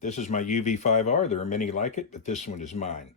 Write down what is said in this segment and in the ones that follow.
This is my UV-5R. There are many like it, but this one is mine.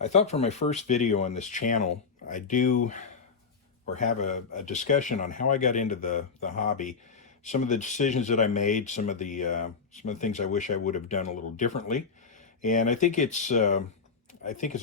I thought for my first video on this channel, I do or have a discussion on how I got into the hobby, some of the decisions that I made, some of the things I wish I would have done a little differently, and I think it's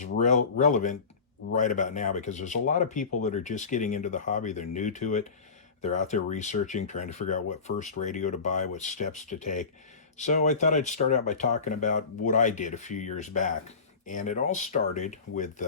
relevant right about now because there's a lot of people that are just getting into the hobby. They're new to it. They're out there researching, trying to figure out what first radio to buy, what steps to take. So I thought I'd start out by talking about what I did a few years back. And it all started with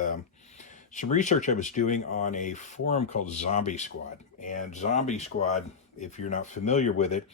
some research I was doing on a forum called Zombie Squad. And Zombie Squad, if you're not familiar with it,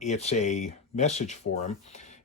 it's a message forum,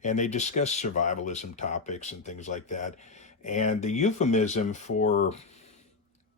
and they discuss survivalism topics and things like that. And the euphemism for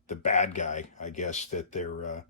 the bad guy, I guess, that they're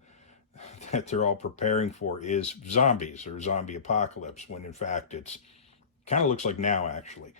all preparing for is zombies or zombie apocalypse, when in fact it's kind of looks like now, actually.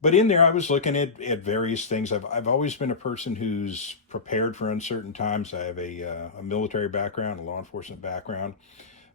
But in there, I was looking at various things. I've always been a person who's prepared for uncertain times. I have a military background, a law enforcement background,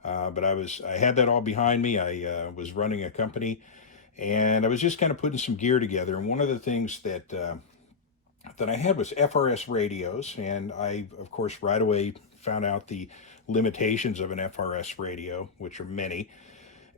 but I had that all behind me. I was running a company, and I was just kind of putting some gear together. And one of the things that I had was FRS radios, and I, of course, right away found out the limitations of an FRS radio, which are many.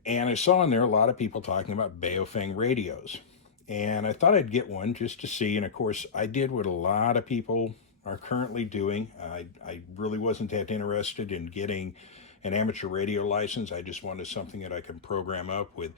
And I saw in there a lot of people talking about Baofeng radios. And I thought I'd get one just to see. And of course, I did what a lot of people are currently doing. I really wasn't that interested in getting an amateur radio license. I just wanted something that I could program up with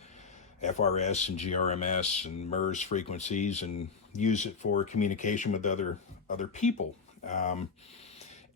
FRS and GRMS and MERS frequencies and use it for communication with other people.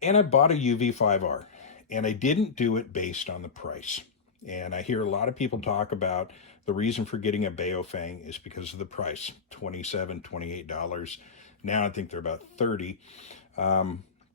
And I bought a UV-5R, and I didn't do it based on the price. And I hear a lot of people talk about the reason for getting a Baofeng is because of the price, $27, $28. Now I think they're about $30,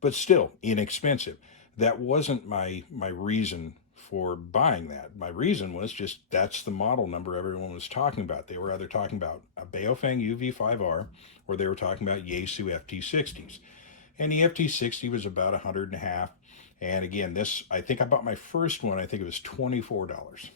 but still inexpensive. That wasn't my reason for buying that. My reason was just that's the model number everyone was talking about. They were either talking about a Baofeng UV-5R or they were talking about Yaesu FT60s. And the FT60 was about $100.50. And again, I think I bought my first one, I think it was $24.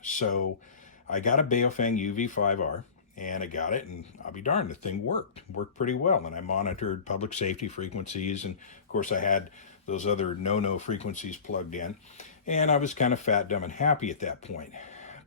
So I got a Baofeng UV-5R, and I got it, and I'll be darned, the thing worked pretty well. And I monitored public safety frequencies, and of course I had those other no-no frequencies plugged in, and I was kind of fat, dumb, and happy at that point.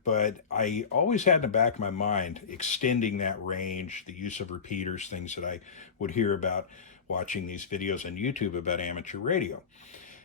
But I always had in the back of my mind extending that range, the use of repeaters, things that I would hear about watching these videos on YouTube about amateur radio.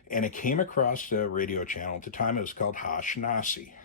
And I came across a radio channel. At the time it was called Hash Nasi.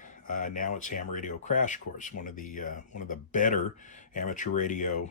Now it's Ham Radio Crash Course, one of the better amateur radio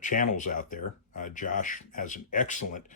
channels out there. Josh has an excellent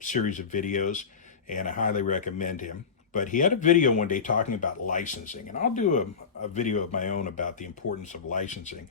series of videos, and I highly recommend him. But he had a video one day talking about licensing, and I'll do a video of my own about the importance of licensing.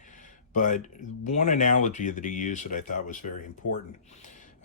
But one analogy that he used that I thought was very important,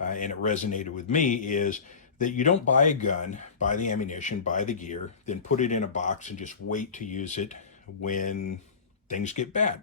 and it resonated with me, is that you don't buy a gun, buy the ammunition, buy the gear, then put it in a box and just wait to use it when things get bad.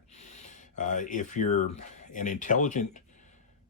If you're an intelligent,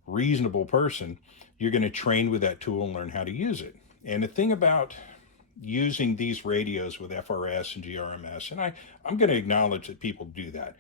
reasonable person, you're going to train with that tool and learn how to use it. And the thing about using these radios with FRS and GRMS, and I'm going to acknowledge that people do that.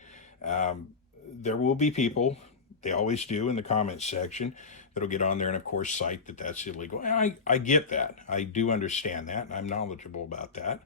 There will be people, they always do in the comments section, that'll get on there and of course cite that that's illegal. And I get that. I do understand that, and I'm knowledgeable about that.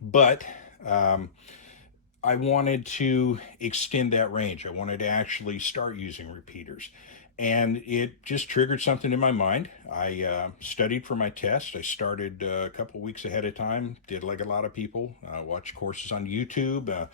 But I wanted to extend that range. I wanted to actually start using repeaters. And it just triggered something in my mind. I studied for my test. I started a couple weeks ahead of time, did like a lot of people, watched courses on YouTube.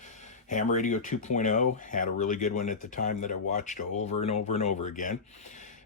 Ham Radio 2.0 had a really good one at the time that I watched over and over and over again.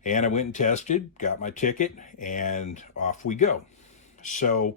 And I went and tested, got my ticket, and off we go. So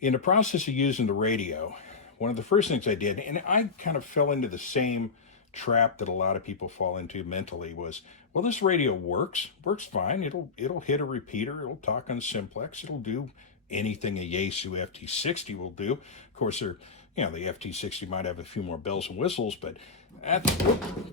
in the process of using the radio, one of the first things I did, and I kind of fell into the same trap that a lot of people fall into mentally, was, well, this radio works fine. It'll hit a repeater, it'll talk on simplex, it'll do anything a Yaesu FT60 will do. Of course, the FT60 might have a few more bells and whistles, but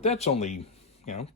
that's only, $25,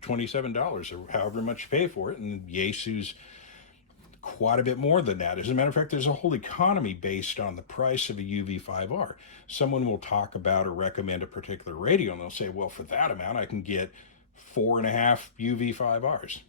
$27, or however much you pay for it. And Yaesu's quite a bit more than that. As a matter of fact, there's a whole economy based on the price of a UV-5R. Someone will talk about or recommend a particular radio, and they'll say, well, for that amount, I can get 4.5 UV-5Rs.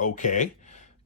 Okay,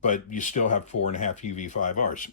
but you still have 4.5 UV-5Rs.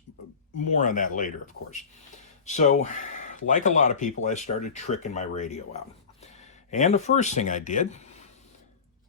More on that later, of course. So, like a lot of people, I started tricking my radio out. And the first thing I did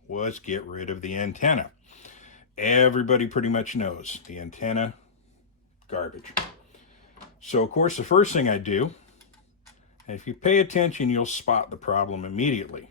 was get rid of the antenna. Everybody pretty much knows the antenna, garbage. So, of course, the first thing I do, and if you pay attention, you'll spot the problem immediately.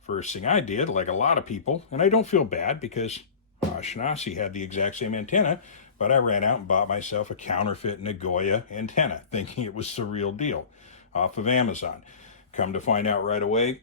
First thing I did, like a lot of people, and I don't feel bad because Ashnasi had the exact same antenna, but I ran out and bought myself a counterfeit Nagoya antenna, thinking it was the real deal, off of Amazon. Come to find out right away,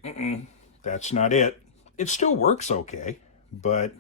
that's not it. It still works okay, but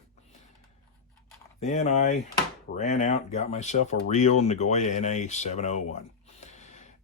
then I ran out and got myself a real Nagoya NA701.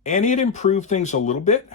And it improved things a little bit.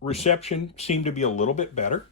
Reception seemed to be a little bit better.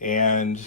And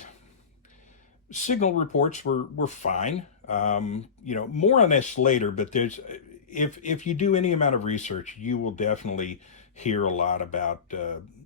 signal reports were fine. More on this later, but if you do any amount of research, you will definitely hear a lot about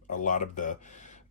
a lot of the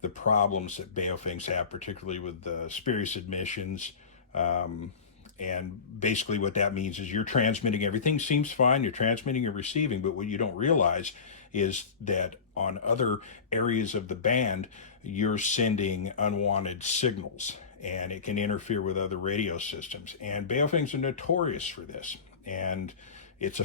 problems that Baofengs have, particularly with spurious emissions. And basically what that means is you're transmitting, everything seems fine, you're transmitting and receiving, but what you don't realize is that on other areas of the band, you're sending unwanted signals, and it can interfere with other radio systems. And Baofengs are notorious for this. And it's a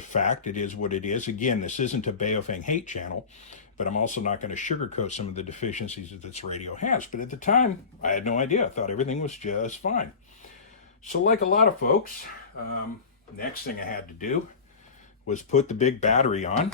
fact, it is what it is. Again, this isn't a Baofeng hate channel, but I'm also not going to sugarcoat some of the deficiencies that this radio has. But at the time, I had no idea. I thought everything was just fine. So like a lot of folks, next thing I had to do was put the big battery on.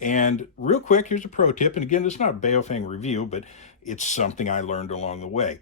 And real quick, here's a pro tip. And again, this is not a Baofeng review, but it's something I learned along the way.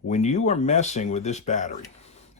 When you are messing with this battery,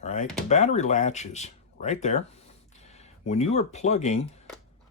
all right, the battery latches right there. When you are plugging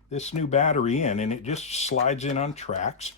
this new battery in and it just slides in on tracks,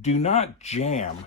do not jam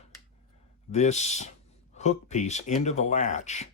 this hook piece into the latch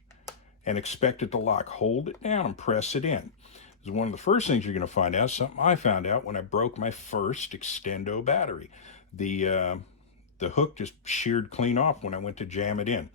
and expect it to lock. Hold it down and press it in. This is one of the first things you're going to find out, something I found out when I broke my first Extendo battery. The hook just sheared clean off when I went to jam it in.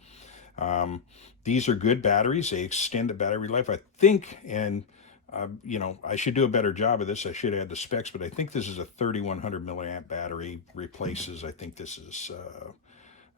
These are good batteries. They extend the battery life, I think, and I should do a better job of this. I should add the specs, but I think this is a 3100 milliamp battery. Replaces, I think this is,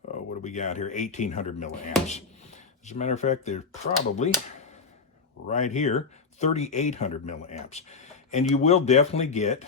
what do we got here? 1800 milliamps. As a matter of fact, they're probably right here, 3800 milliamps. And you will definitely get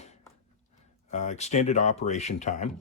extended operation time,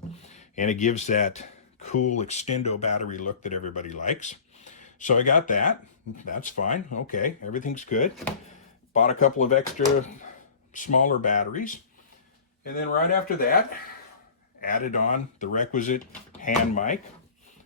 and it gives that cool Extendo battery look that everybody likes. So I got that. That's fine. Okay, everything's good. Bought a couple of extra smaller batteries. And then right after that, added on the requisite hand mic,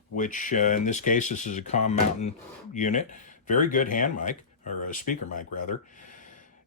which in this case, this is a Com Mountain unit. Very good hand mic, or a speaker mic rather.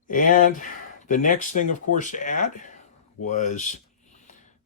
And the next thing, of course, to add was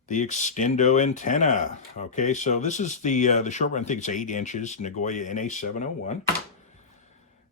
the Extendo antenna. Okay, so this is the short one. I think it's 8 inches, Nagoya NA701.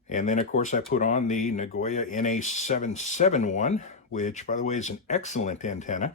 And then, of course, I put on the Nagoya NA771, which, by the way, is an excellent antenna.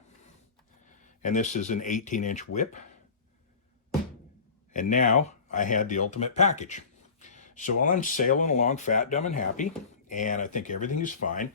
And this is an 18-inch whip. And now I had the ultimate package. So while I'm sailing along fat, dumb, and happy, and I think everything is fine,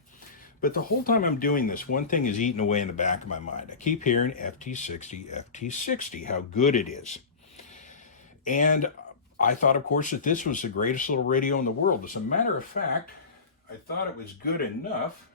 but the whole time I'm doing this, one thing is eating away in the back of my mind. I keep hearing FT60, FT60, how good it is. And I thought, of course, that this was the greatest little radio in the world. As a matter of fact, I thought it was good enough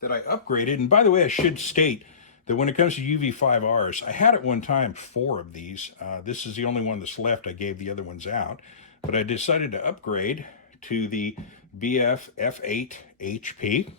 that I upgraded. And by the way, I should state that when it comes to UV-5Rs, I had at one time 4 of these. This is the only one that's left. I gave the other ones out. But I decided to upgrade to the BF F8 HP.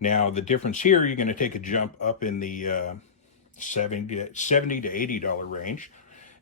Now, the difference here, you're going to take a jump up in the $70 to $80 range.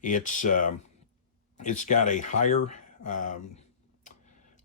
It's got a higher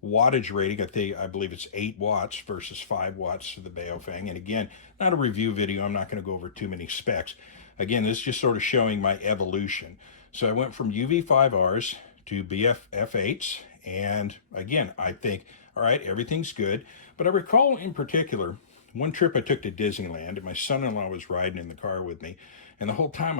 wattage rating. I believe it's 8 watts versus 5 watts for the Baofeng. And again, not a review video. I'm not going to go over too many specs. Again, this is just sort of showing my evolution. So I went from UV-5Rs to BF F8s, And again, I think, all right, everything's good. But I recall in particular, one trip I took to Disneyland, and my son-in-law was riding in the car with me. And the whole time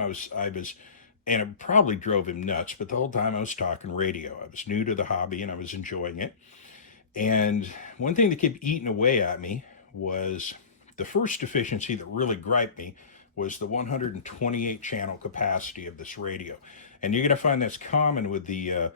and it probably drove him nuts, but the whole time I was talking radio. I was new to the hobby and I was enjoying it. And one thing that kept eating away at me was the first deficiency that really griped me was the 128 channel capacity of this radio. And you're going to find that's common with the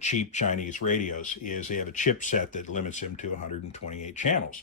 cheap Chinese radios, is they have a chipset that limits them to 128 channels.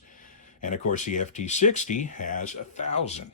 And of course, the FT60 has 1,000.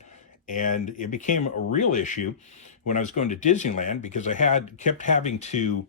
And it became a real issue when I was going to Disneyland, because I kept having to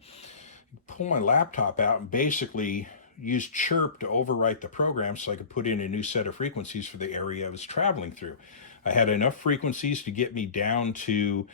pull my laptop out and basically use Chirp to overwrite the program so I could put in a new set of frequencies for the area I was traveling through. I had enough frequencies to get me down to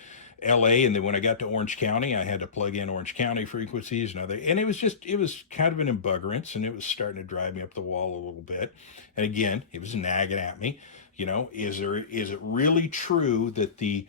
LA, and then when I got to Orange County, I had to plug in Orange County frequencies and it was kind of an embuggerance, and it was starting to drive me up the wall a little bit. And again, it was nagging at me, is it really true that the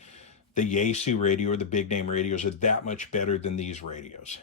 Yaesu radio or the big name radios are that much better than these radios?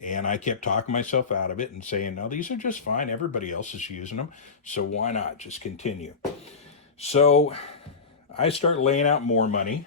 And I kept talking myself out of it and saying, no, these are just fine. Everybody else is using them, so why not just continue? So I start laying out more money.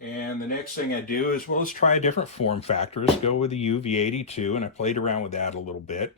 And the next thing I do is, well, let's try a different form factor. Let's go with the UV-82, and I played around with that a little bit.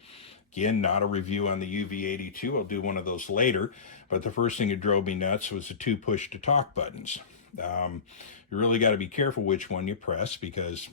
Again, not a review on the UV-82. I'll do one of those later. But the first thing that drove me nuts was the 2 push-to-talk buttons. You really got to be careful which one you press, because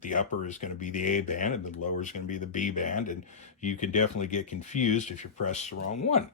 the upper is going to be the A band and the lower is going to be the B band, and you can definitely get confused if you press the wrong one.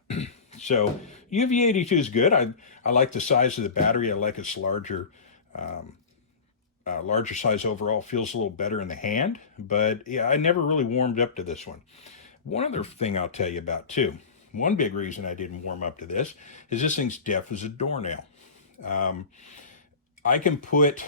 So UV-82 is good. I like the size of the battery. I like its larger size overall. Feels a little better in the hand, but yeah, I never really warmed up to this one. One other thing I'll tell you about too, one big reason I didn't warm up to this is this thing's deaf as a doornail. I can put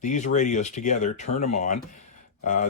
these radios together, turn them on.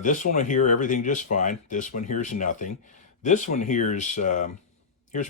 This one will hear everything just fine. This one hears nothing. This one hears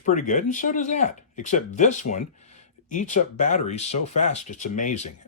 pretty good, and so does that. Except this one eats up batteries so fast, it's amazing.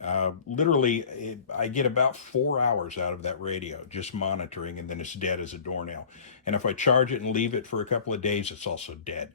Literally, I get about 4 hours out of that radio just monitoring, and then it's dead as a doornail. And if I charge it and leave it for a couple of days, it's also dead.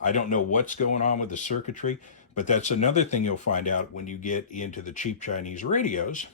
I don't know what's going on with the circuitry, but that's another thing you'll find out when you get into the cheap Chinese radios,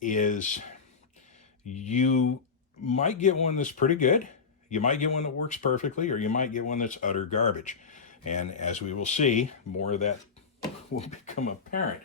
is you might get one that's pretty good, you might get one that works perfectly, or you might get one that's utter garbage. And as we will see, more of that will become apparent.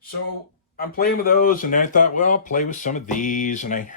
So I'm playing with those, and then I thought, well, I'll play with some of these. And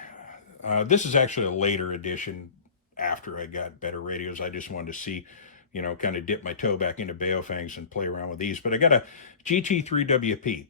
this is actually a later edition after I got better radios. I just wanted to see, kind of dip my toe back into Baofengs and play around with these. But I got a GT3WP.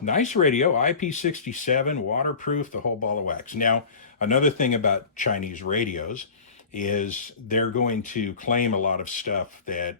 Nice radio, IP67, waterproof, the whole ball of wax. Now, another thing about Chinese radios is they're going to claim a lot of stuff that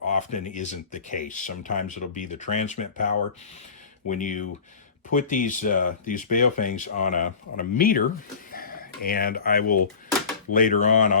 often isn't the case. Sometimes it'll be the transmit power. When you put these Baofengs on a meter, and I will later on,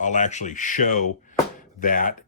I'll actually show that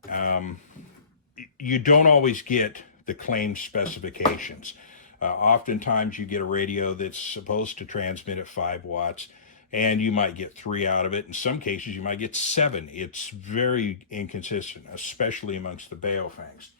you don't always get the claimed specifications. Oftentimes you get a radio that's supposed to transmit at 5 watts, and you might get 3 out of it. In some cases, you might get 7. It's very inconsistent, especially amongst the Baofengs.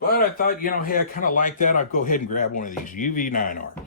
But I thought, hey, I kind of like that. I'll go ahead and grab one of these UV-9R.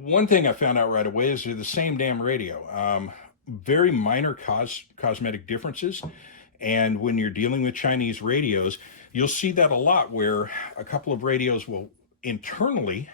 One thing I found out right away is they're the same damn radio. Very minor cosmetic differences. And when you're dealing with Chinese radios, you'll see that a lot, where a couple of radios will internally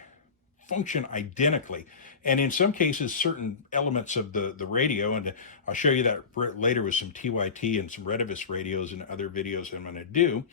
function identically. And in some cases, certain elements of the radio, and I'll show you that later with some TYT and some Retevis radios and other videos I'm going to do.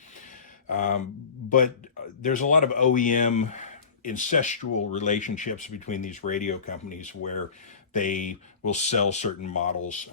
But there's a lot of OEM incestual relationships between these radio companies, where they will sell certain models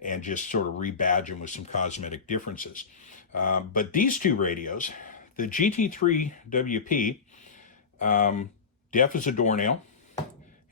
and just sort of rebadge them with some cosmetic differences. But these two radios, the GT3WP, deaf as a doornail,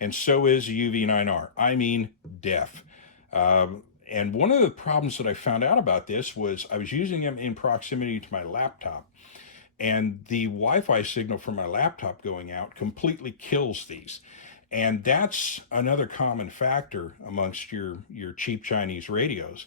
and so is UV-9R. I mean deaf. And one of the problems that I found out about this was I was using them in proximity to my laptop, and the Wi-Fi signal from my laptop going out completely kills these. And that's another common factor amongst your cheap Chinese radios,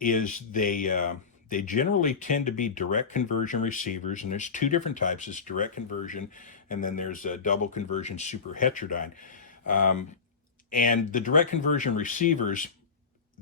is they generally tend to be direct conversion receivers, and there's two different types. There's direct conversion, and then there's a double conversion super heterodyne. And the direct conversion receivers,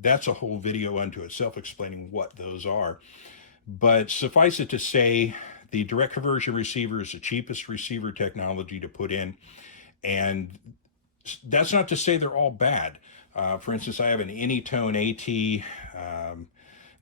that's a whole video unto itself explaining what those are. But suffice it to say, the direct conversion receiver is the cheapest receiver technology to put in. And that's not to say they're all bad. For instance, I have an Anytone AT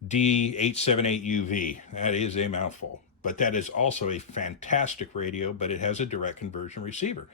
D878 UV. That is a mouthful, but that is also a fantastic radio, but it has a direct conversion receiver.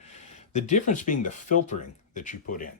The difference being the filtering that you put in.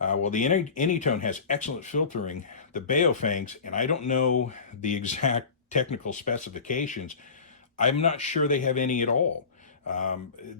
Well, the Anytone has excellent filtering. The Baofengs, and I don't know the exact technical specifications, I'm not sure they have any at all.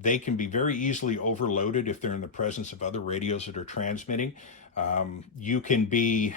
They can be very easily overloaded if they're in the presence of other radios that are transmitting. You can be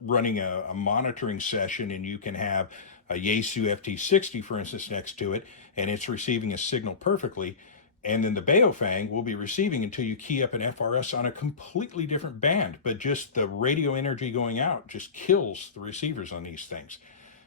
running a monitoring session, and you can have a Yaesu FT60, for instance, next to it, and it's receiving a signal perfectly. And then the Baofeng will be receiving until you key up an FRS on a completely different band, but just the radio energy going out just kills the receivers on these things.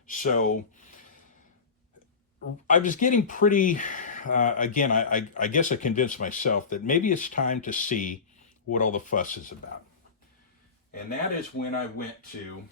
So I was getting pretty, again, I guess I convinced myself that maybe it's time to see what all the fuss is about. And that is when I went to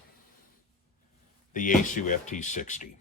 the Yaesu FT60.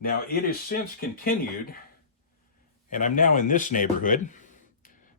Now, it has since continued, and I'm now in this neighborhood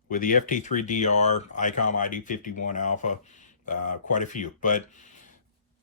with the FT3DR, ICOM ID51 Alpha, quite a few. But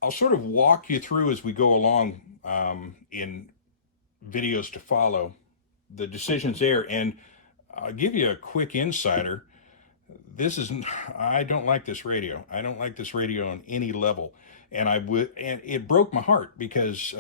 I'll sort of walk you through as we go along in videos to follow the decisions there. And I'll give you a quick insider. I don't like this radio. I don't like this radio on any level. And it broke my heart because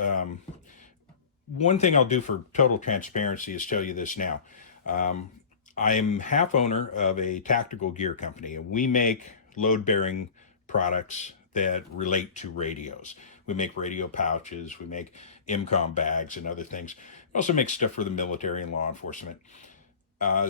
one thing I'll do for total transparency is tell you this now. I am half owner of a tactical gear company, and we make load-bearing products that relate to radios. We make radio pouches, we make IMCOM bags and other things. We also make stuff for the military and law enforcement.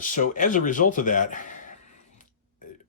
So as a result of that,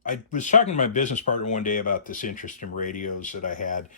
I was talking to my business partner one day about this interest in radios that I had,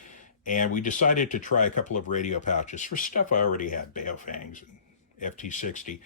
and we decided to try a couple of radio pouches for stuff I already had, Baofengs and FT60.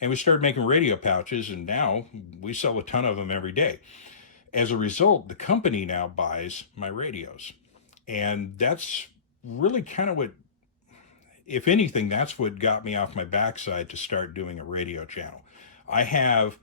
And we started making radio pouches, and now we sell a ton of them every day. As a result, the company now buys my radios. And that's really kind of what, if anything, that's what got me off my backside to start doing a radio channel. I have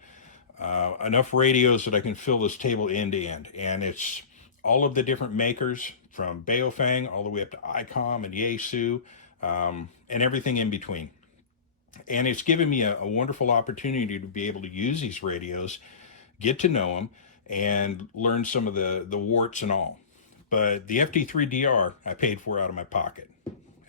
enough radios that I can fill this table end to end. And it's all of the different makers, from Baofeng all the way up to ICOM and Yaesu, and everything in between. And it's given me a wonderful opportunity to be able to use these radios, get to know them, and learn some of the warts and all. But the FT3DR I paid for out of my pocket.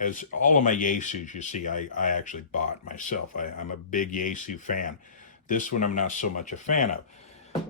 As all of my Yaesus, you see, I actually bought myself. I'm a big Yaesu fan. This one I'm not so much a fan of.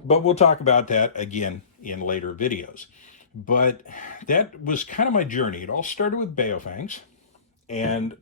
But we'll talk about that again in later videos. But that was kind of my journey. It all started with Baofengs. And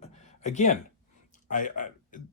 again,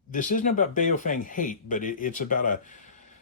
this isn't about Baofeng hate, but it's about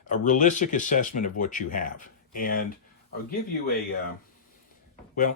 a realistic assessment of what you have. And I'll give you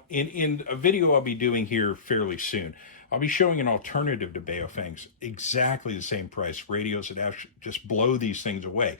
in a video I'll be doing here fairly soon, I'll be showing an alternative to Baofengs, exactly the same price, radios that actually just blow these things away.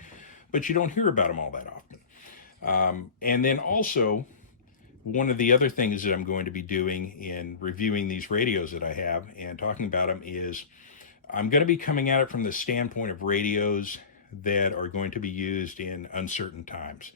But you don't hear about them all that often. And then also, one of the other things that I'm going to be doing in reviewing these radios that I have and talking about them is I'm going to be coming at it from the standpoint of radios that are going to be used in uncertain times.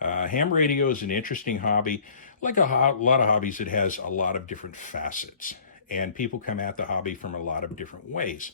Ham radio is an interesting hobby. Like a lot of hobbies, it has a lot of different facets, and people come at the hobby from a lot of different ways.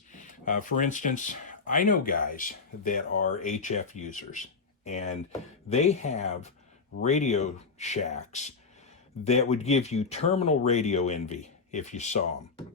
For instance, I know guys that are HF users, and they have Radio Shacks that would give you terminal radio envy if you saw them.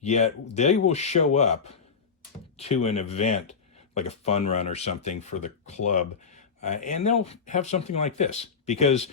Yet they will show up to an event like a fun run or something for the club, and they'll have something like this because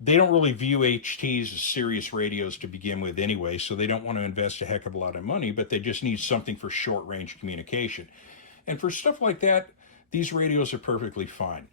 they don't really view HTs as serious radios to begin with anyway, so they don't want to invest a heck of a lot of money, but they just need something for short-range communication. And for stuff like that, these radios are perfectly fine.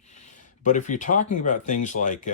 But if you're talking about things like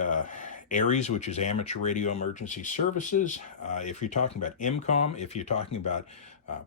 ARES, which is Amateur Radio Emergency Services, if you're talking about MCOM, if you're talking about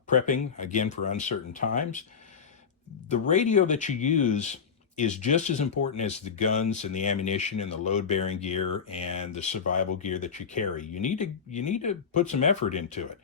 prepping, again, for uncertain times, the radio that you use is just as important as the guns and the ammunition and the load-bearing gear and the survival gear that you carry. You need to put some effort into it,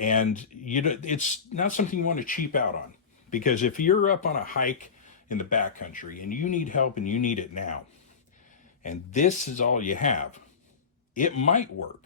and it's not something you want to cheap out on, because if you're up on a hike in the backcountry and you need help and you need it now, and this is all you have, it might work.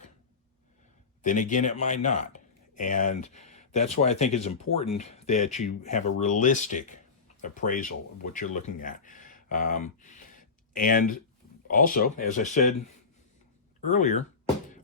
Then again, it might not. And that's why I think it's important that you have a realistic appraisal of what you're looking at. And also, as I said earlier,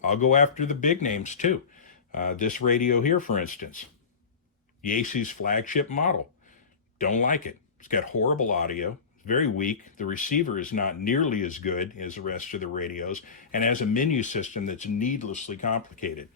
I'll go after the big names too. This radio here, for instance, Yaesu's flagship model. Don't like it. It's got horrible audio. It's very weak. The receiver is not nearly as good as the rest of the radios, and has a menu system that's needlessly complicated.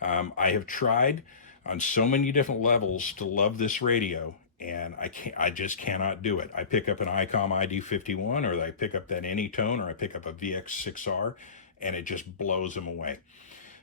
I have tried on so many different levels to love this radio, and I just cannot do it. I pick up an ICOM ID51, or I pick up that Anytone, or I pick up a VX6R, and it just blows them away.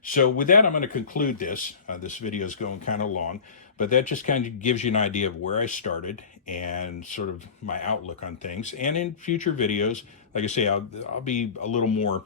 So with that, I'm going to conclude this. This video is going kind of long, but that just kind of gives you an idea of where I started and sort of my outlook on things. And in future videos, like I say, I'll be a little more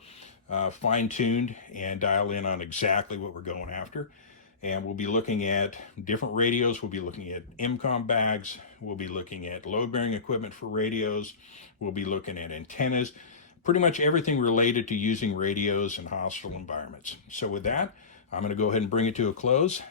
fine-tuned and dial in on exactly what we're going after. And we'll be looking at different radios. We'll be looking at MCOM bags. We'll be looking at load-bearing equipment for radios. We'll be looking at antennas. Pretty much everything related to using radios in hostile environments. So with that, I'm going to go ahead and bring it to a close.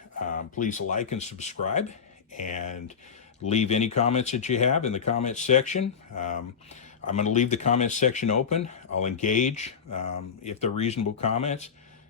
Please like and subscribe, and leave any comments that you have in the comments section. I'm going to leave the comments section open. I'll engage if they're reasonable comments.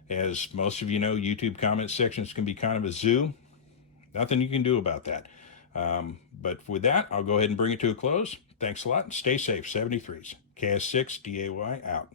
As most of you know, YouTube comment sections can be kind of a zoo. Nothing you can do about that. But with that, I'll go ahead and bring it to a close. Thanks a lot, and stay safe. 73s. KS6 DAY out.